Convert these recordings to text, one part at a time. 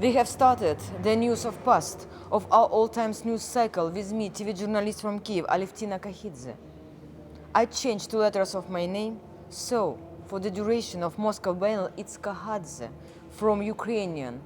We have started the news of past of our all times news cycle with me, TV journalist from Kiev, ALEVTINA KAKHIDZE. I changed 2 letters of my name, so for the duration of Moscow battle it's KAKHIDZE, from Ukrainian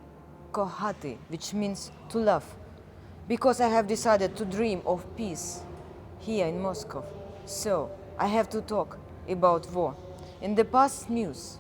kohati, which means to love, because I have decided to dream of peace here in Moscow. So I have to talk about war. In the past news,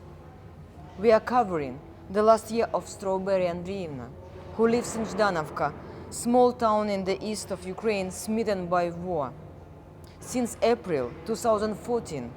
we are covering the last year of Strawberry Andreevna, who lives in Zhdanovka, small town in the east of Ukraine smitten by war. Since April 2014,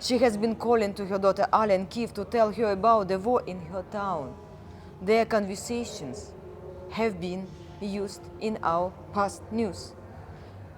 she has been calling to her daughter Alia in Kiev to tell her about the war in her town. Their conversations have been used in our past news.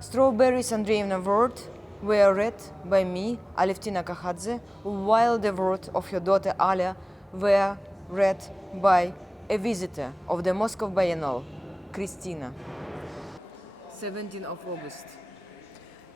Strawberries Andreevna words were read by me, ALEVTINA KAKHIDZE, while the words of her daughter Alia were read by a visitor of the Moscow Biennial, Christina. 17th of August.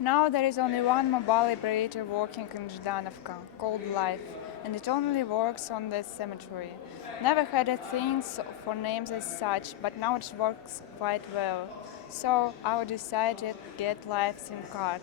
Now there is only one mobile operator working in Zhdanovka, called Life, and it only works on the cemetery. Never had a thing for names as such, but now it works quite well. So I decided to get Life SIM card.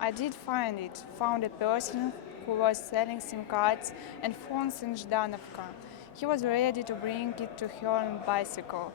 I did found a person who was selling SIM cards and phones in Zhdanovka. He was ready to bring it to her on bicycle.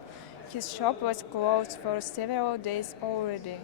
His shop was closed for several days already.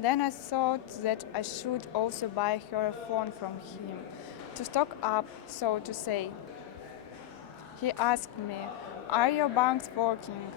Then I thought that I should also buy her a phone from him, to stock up, so to say. He asked me, "Are your banks working?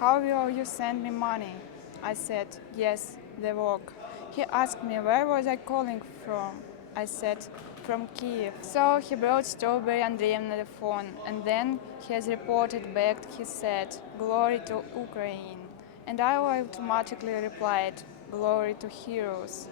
How will you send me money?" I said, "Yes, they work." He asked me where was I calling from. I said, "From Kiev." So he brought Strawberry Andreevna the phone, and then he has reported back, he said, "Glory to Ukraine." And I automatically replied, "Glory to heroes."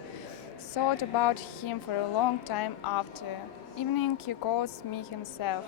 Thought about him for a long time after. Evening he calls me himself.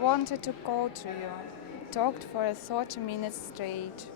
Wanted to call to you. Talked for 30 minutes straight.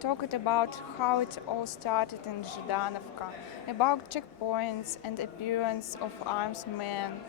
Talked about how it all started in Zhdanovka, about checkpoints and appearance of armed men,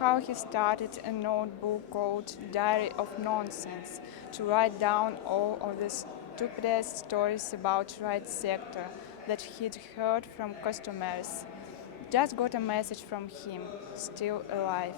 how he started a notebook called Diary of Nonsense to write down all of the stupidest stories about right sector that he'd heard from customers. Just got a message from him, still alive.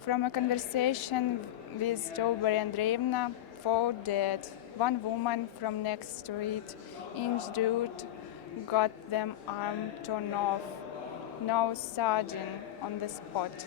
From a conversation with Strawberry Andreevna, 4 dead. One woman from next street, injured, got them arm torn off. No surgeon on the spot.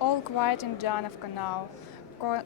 All quiet in Janovka now.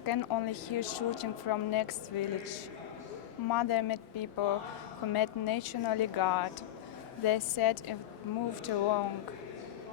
Can only hear shooting from next village. Mother met people who met National Guard. They said it moved along,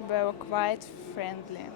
were quite friendly.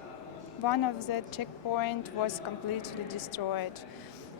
One of the checkpoints was completely destroyed,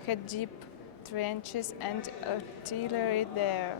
had deep trenches and artillery there.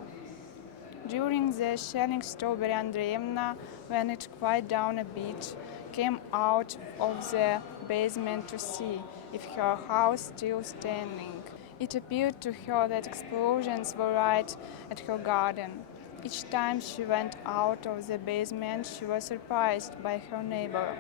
During the shelling, Strawberry Andreevna, when it quiet down a bit, came out of the basement to see if her house still standing. It appeared to her that explosions were right at her garden. Each time she went out of the basement, she was surprised by her neighbor,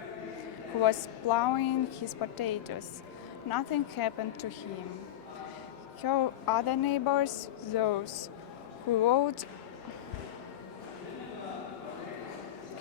who was plowing his potatoes. Nothing happened to him. Her other neighbors, those who voted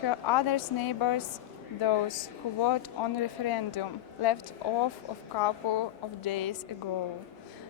Her other neighbors, those who voted on referendum, left off a couple of days ago.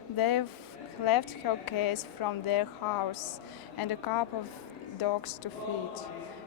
They've left her case from their house and a couple of dogs to feed.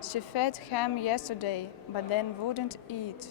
She fed ham yesterday, but then wouldn't eat.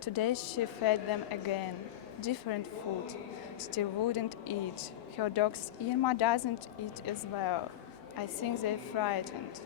Today she fed them again, different food, still wouldn't eat. Her dog's Irma doesn't eat as well. I think they're frightened.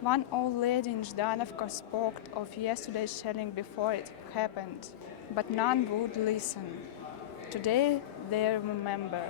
One old lady in Zhdanovka spoke of yesterday's shelling before it happened, but none would listen. Today they remember.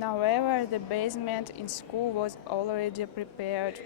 However, the basement in school was already prepared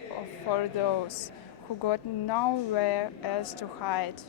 for those who got nowhere else to hide.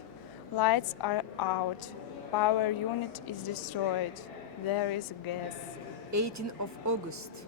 Lights are out. Power unit is destroyed. There is gas. 18th of August.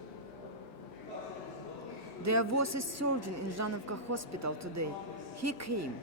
There was a surgeon in Zhanovka hospital today. He came.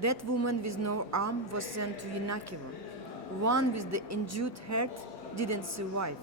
That woman with no arm was sent to Yenakivo. One with the injured head didn't survive.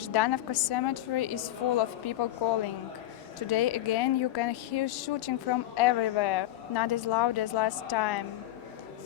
Zhdanovka cemetery is full of people calling. Today again you can hear shooting from everywhere, not as loud as last time.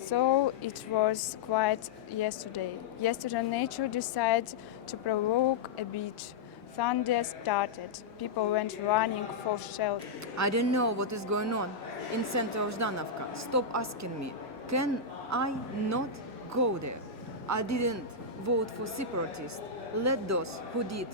So it was quiet yesterday. Yesterday nature decided to provoke a bit. Thunder started. People went running for shelter. I don't know what is going on in center of Zhdanovka. Stop asking me. Can I not go there? I didn't vote for separatists. Let those who did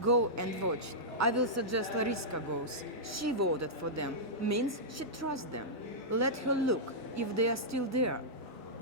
go and watch. I will suggest Lariska goes. She voted for them. Means she trusts them. Let her look if they are still there.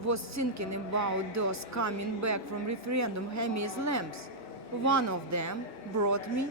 Was thinking about those coming back from referendum Hemi's lamps. One of them brought me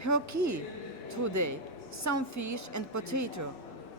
her key today, some fish and potato,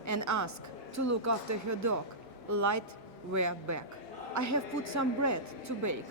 and asked to look after her dog. Light were back. I have put some bread to bake.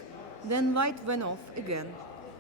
Then light went off again.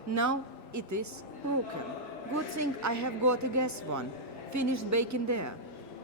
Now it is broken. Good thing I have got a gas one. Finished baking there.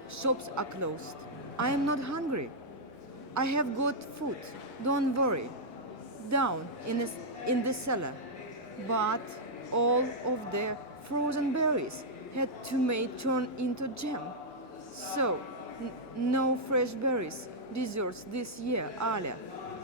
Shops are closed. I am not hungry. I have got food. Don't worry. Down in the cellar. But all of their frozen berries had to made turn into jam. So, no fresh berries desserts this year, Alia,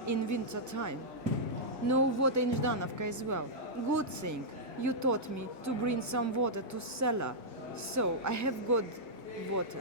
in winter time. No water in Zhdanovka as well. Good thing you taught me to bring some water to cellar. So, I have got water.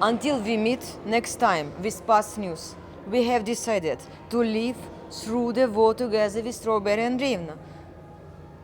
Until we meet next time with past news, we have decided to live through the war together with Strawberry and Drevna.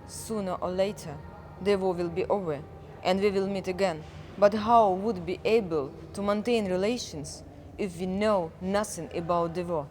Sooner or later, the war will be over and we will meet again. But how would we be able to maintain relations if we know nothing about the war?